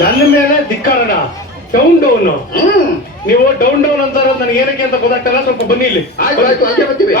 ನನ್ನ ಮೇಲೆ ಧಿಕ್ಕಾರಣ. ಡೌನ್ ನೀವು ಡೌನ್ ಅಂತಾರ ನನಗೆ ಏನಕ್ಕೆ ಅಂತ ಗೊತ್ತಾಗ್ತಲ್ಲ. ಸ್ವಲ್ಪ ಬನ್ನಿ ಇಲ್ಲಿ. ಆಯ್ತು ಹಾಗೆ ಬರ್ತೀವಿ.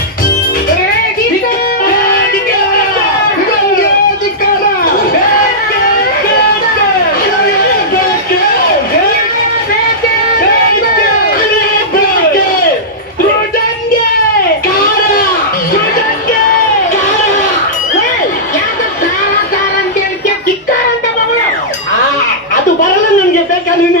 ಅದು ಬರಲ್ಲ ನನ್ಗೆ ಬೇಕಾ ನೀನು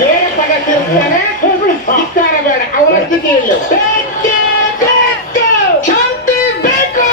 ಬೇರೆ ಪಡಿಸ್ತಾನೆ. ಧಿಕ್ಕಾರ ಬೇಡ, ಅವನ ಸ್ಥಿತಿ ಇಲ್ಲ. ಶಾಂತಿ ಬೇಕು.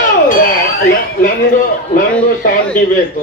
ನನಗೂ ಶಾಂತಿ ಬೇಕು.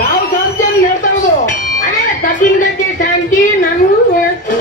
ಯಾವ ಶಾಂತಿ ಅಂತ ಹೇಳ್ತಾ ಇರೋದು? ಅದೇ ಕಬ್ಬಿನ ಗದ್ದೆ ಶಾಂತಿ ನನಗೂ ಬೇಕು.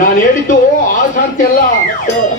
ನಾನು ಹೇಳಿದ್ದು ಆ ಶಾಂತಿ ಅಲ್ಲ,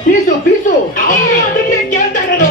ಪೀಸು ಪೀಸು. ಕೇಳ್ತಾ ಇರೋದು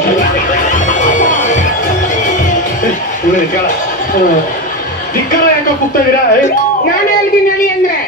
ಕೇಳ. ಧಿಕ್ಕಾರ ಯಾಕೆ ಕೂಗ್ತಾ ಇದೀರಾ? ನಾನು ಹೇಳ್ತೀನಿ ಹೇಳಿ ಅಂದ್ರೆ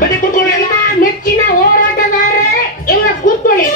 ಬನ್ನಿ ಕೂತ್ಕೊಳ್ಳಿ. ಎಲ್ಲ ಮೆಚ್ಚಿನ ಹೋರಾಟಗಾರರೇ ಎಲ್ಲ ಕೂತ್ಕೊಳ್ಳಿ.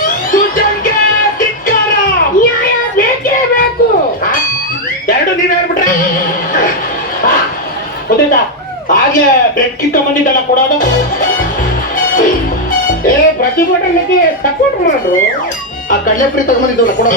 ನ್ಯಾಯ ಬೇಕೇ ಬೇಕು. ಎರಡು ನೀವ್ ಹೇಳ್ಬಿಟ್ರೆ ಗೊತ್ತಿದ್ದ ಹಾಗೆ ಬ್ರೆಡ್ ಕಿಕ್ಕ ಬಂದಿದ್ದಲ್ಲ ಕೊಡೋದು. ಪ್ರತಿಭಟನೆಗೆ ಸಪೋರ್ಟ್ ಮಾಡ್ರು. ಆ ಕಡ್ಲೆಪುರಿ ತಗೊಂಡಿದ್ದಲ್ಲ ಕೊಡ.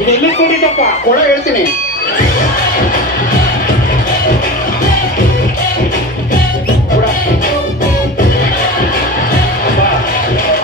ಇದು ಎಲ್ಲಿ ಕೊಟ್ಟಿದ್ದಪ್ಪ? ಕೊಡ ಹೇಳ್ತೀನಿ.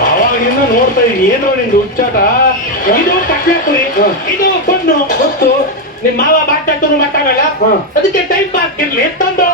ಅವಾಗಿಂದ ನೋಡ್ತಾ ಇದೀನಿ. ಏನೋ ನಿಂದು ಹುಚ್ಚಾಟ. ಇದು ಕಡ್ಲೆಪುರಿ, ಇದು ಬನ್ನು. ಗೊತ್ತು ನಿಮ್ ಮಾವ ಬಾಟಾಕ್ತನು ಮಾತಾಡಲ್ಲ, ಅದಕ್ಕೆ ಟೈಮ್ ಪಾಸ್ ಇರ್ಲಿ ತಂದು.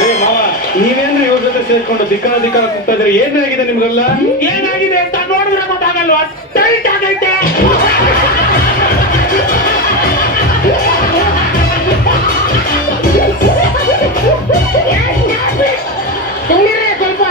ಏ ಮಾವ, ನೀವೇನ್ರಿ ಇವ್ರ ಜೊತೆ ಸೇರ್ಕೊಂಡು ಧಿಕ್ಕಾರ ಕೂಗ್ತಾ ಇದ್ರಿ? ಏನಾಗಿದೆ ನಿಮ್ಗೆಲ್ಲ? ಏನಾಗಿದೆ ಅಂತ ನೋಡಿದ್ರೆ ಗೊತ್ತಾಗಲ್ವಾ? ಟೈಟ್ ಆಗೈತೆ. ಸ್ವಲ್ಪ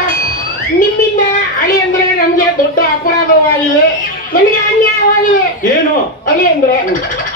ನಿಮ್ಮಿಂದ ಅಳಿ ಅಂದ್ರೆ ನಮ್ಗೆ ದೊಡ್ಡ ಅಪರಾಧವಾಗಿದೆ, ನನಗೆ ಅನ್ಯಾಯವಾಗಿದೆ. ಏನು ಅಳಿ ಅಂದ್ರೆ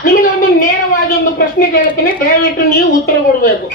ನಿಮಗೆ ಒಂದು ನೇರವಾಗಿ ಒಂದು ಪ್ರಶ್ನೆ ಕೇಳ್ತೀನಿ, ದಯವಿಟ್ಟು ನೀವು ಉತ್ತರ ಕೊಡ್ಬೇಕು.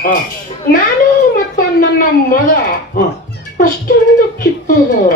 ನಾನು ಮತ್ತು ನನ್ನ ಮಗ ಅಷ್ಟೊಂದು ಕಿತ್ತೋದವರ?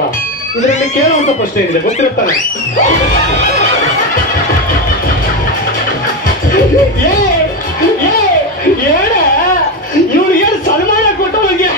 ಇದರಲ್ಲಿ ಕೇಳುವಂತ ಪ್ರಶ್ನೆ ಏನಿದೆ ಗೊತ್ತಿರುತ್ತಾನೆ? ಇವ್ರು ಏನು ಸನ್ಮಾನ ಕೊಟ್ಟು ಹೋಗಿ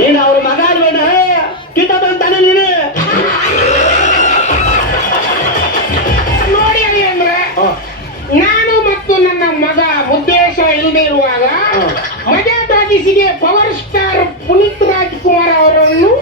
ನೀನು ಅವ್ರ ಮಗ ಅಲ್ವೇನ ಕಿತ್ತದಂತಾನೆ ನೀನು ನೋಡಿ. ಅಲ್ಲಿ ಅಂದ್ರೆ ನಾನು ಮತ್ತು ನನ್ನ ಮಗ ಉದ್ದೇಶ ಇಲ್ಲದೆ ಇರುವಾಗ ಮಜಾ ಟಾಕೀಸಿಗೆ ಪವರ್ ಸ್ಟಾರ್ ಪುನೀತ್ ರಾಜ್ಕುಮಾರ್ ಅವರನ್ನು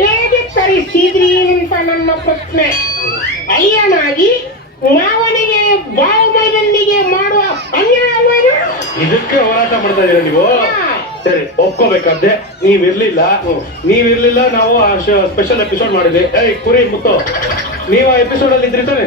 ಹೇಗೆ ತರಿಸಿದ್ರಿ ಅಂತ ನನ್ನ ಪ್ರಶ್ನೆ. ಅಯ್ಯನಾಗಿ ಮಾವನಿಗೆ ಬಾವಮೈದೊಂದಿಗೆ ಮಾಡುವ ಅನ್ಯಾಯ ಅಲ್ವೇನು? ಇದಕ್ಕೆ ಹೋರಾಟ ಮಾಡ್ತಾ ಇದೀರ ನೀವು? ಸರಿ, ಒಪ್ಕೋಬೇಕಾದ್ದೆ. ನೀವಿರ್ಲಿಲ್ಲ ನಾವು ಸ್ಪೆಷಲ್ ಎಪಿಸೋಡ್ ಮಾಡಿದ್ವಿ. ಕುರಿ ಮುತ್ತು, ನೀವು ಆ ಎಪಿಸೋಡ್ ಅಲ್ಲಿ ಇದ್ರಿ ತಾನೆ?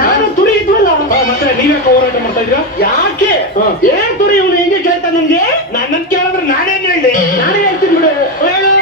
ನಾನು ತುರಿ ಇದ್ವಲ್ಲ, ಮತ್ತೆ ನೀವ್ಯಾಕೆ ಹೋರಾಟ ಮಾಡ್ತಾ ಇದ್ರ? ಯಾಕೆ ಏನ್ ತುರಿ ಇವನು ಹೆಂಗೆ ಕೇಳ್ತಾ ನನ್ಗೆ? ನನ್ನ ಕೇಳಿದ್ರೆ ನಾನೇನ್ ಹೇಳಿ? ನಾನೇ ಹೇಳ್ತೀನಿ ಬಿಡು. ಹೇಳು.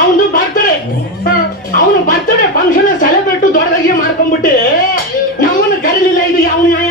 ಅವನು ಬರ್ತಡೆ ಫಂಕ್ಷನ್ ಸೆಲೆಬ್ರೇಟ್ ದೊಡ್ಡದಾಗಿ ಮಾಡ್ಕೊಂಡ್ಬಿಟ್ಟು ನಮ್ಮನ್ನು ಕರೀಲಿಲ್ಲ. ಇದು ಯಾವ ನ್ಯಾಯ?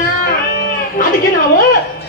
ಅದಕ್ಕೆ ನಾವು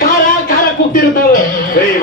ಖಾರ ಖಾರ ಕೂಗ್ತಿರ್ತೇವೆ.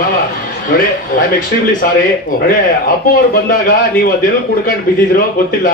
ಬಾಬಾ ನೋಡಿ, ಐ ಆಮ್ ಎಕ್ಸ್ಟ್ರೀಮ್ಲಿ ಸಾರಿ. ನೋಡಿ, ಅಪ್ಪು ಅವ್ರು ಬಂದಾಗ ನೀವು ಅದೆಲ್ಲ ಕುಡ್ಕೊಂಡು ಬಿದ್ದಿದ್ರು ಗೊತ್ತಿಲ್ಲ.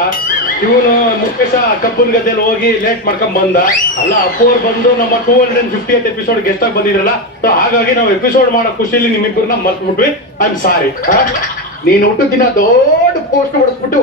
ಇವನು ಮುಖೇಶ ಕಬ್ಬನ್ ಗದ್ದೆಯಲ್ಲಿ ಹೋಗಿ ಲೇಟ್ ಮಾಡ್ಕೊಂಡ್ ಬಂದ. ಅಲ್ಲ, ಅಪ್ಪು ಅವ್ರು ಬಂದು ನಮ್ಮ 250th ಎಪಿಸೋಡ್ ಗೆಸ್ಟ್ ಆಗಿ ಬಂದಿದ್ರಲ್ಲ, ಹಾಗಾಗಿ ನಾವು ಎಪಿಸೋಡ್ ಮಾಡೋ ಖುಷಿಲಿ ನಿಮ್ಮಿಬ್ಬರನ್ನ ಮರ್ತ್ಬಿಟ್ವಿ. I am sorry. ನೀನ್ ಹುಟ್ಟು ದಿನ ದೊಡ್ಡ ಪೋಸ್ಟ್ ಹೊಡಿಸ್ಬಿಟ್ಟು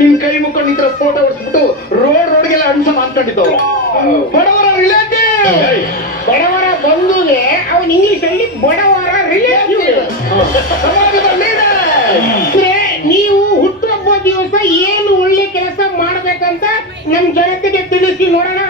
ನಿನ್ ಕೈ ಮುಕ್ಕೊಂಡು ನಿಂತ ಫೋಟೋ ಹೊಡಿಸ್ಬಿಟ್ಟು ರೋಡ್ಗೆಲ್ಲ ಅನ್ಸಮ್ ಅನ್ಕೊಂಡಿದ್ದು. ಬಡವರ ರಿಲೇಟಿವ್, ಬಡವರ ಬಂಧುಗೆ ಅವನ್ ಇಂಗ್ಲಿಷ್ ಅಲ್ಲಿ ಬಡವರ ರಿಲೇಟಿವ್. ನೀವು ಹುಟ್ಟುಹಬ್ಬ ದಿವಸ ಏನು ಒಳ್ಳೆ ಕೆಲಸ ಮಾಡ್ಬೇಕಂತ ನಮ್ ಜನತೆಗೆ ತಿಳಿಸಿ ನೋಡೋಣ.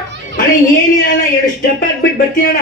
ಅಣ್ಣ ಏನಿಲ್ಲ, 2 ಸ್ಟೆಪ್ ಹಾಕ್ಬಿಟ್ಟು ಬರ್ತೀನಿ ಅಣ್ಣ.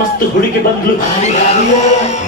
ಮಸ್ತ್ ಹುಡುಗಿ ಬಂದ್ಲು,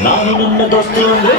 ನಾನು ನನ್ನ ದೋಸ್ತು ಅಂದ್ರೆ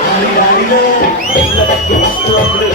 ಎಲ್ಲದಕ್ಕೆ ಮಸ್ತು ಅಂದ್ರು.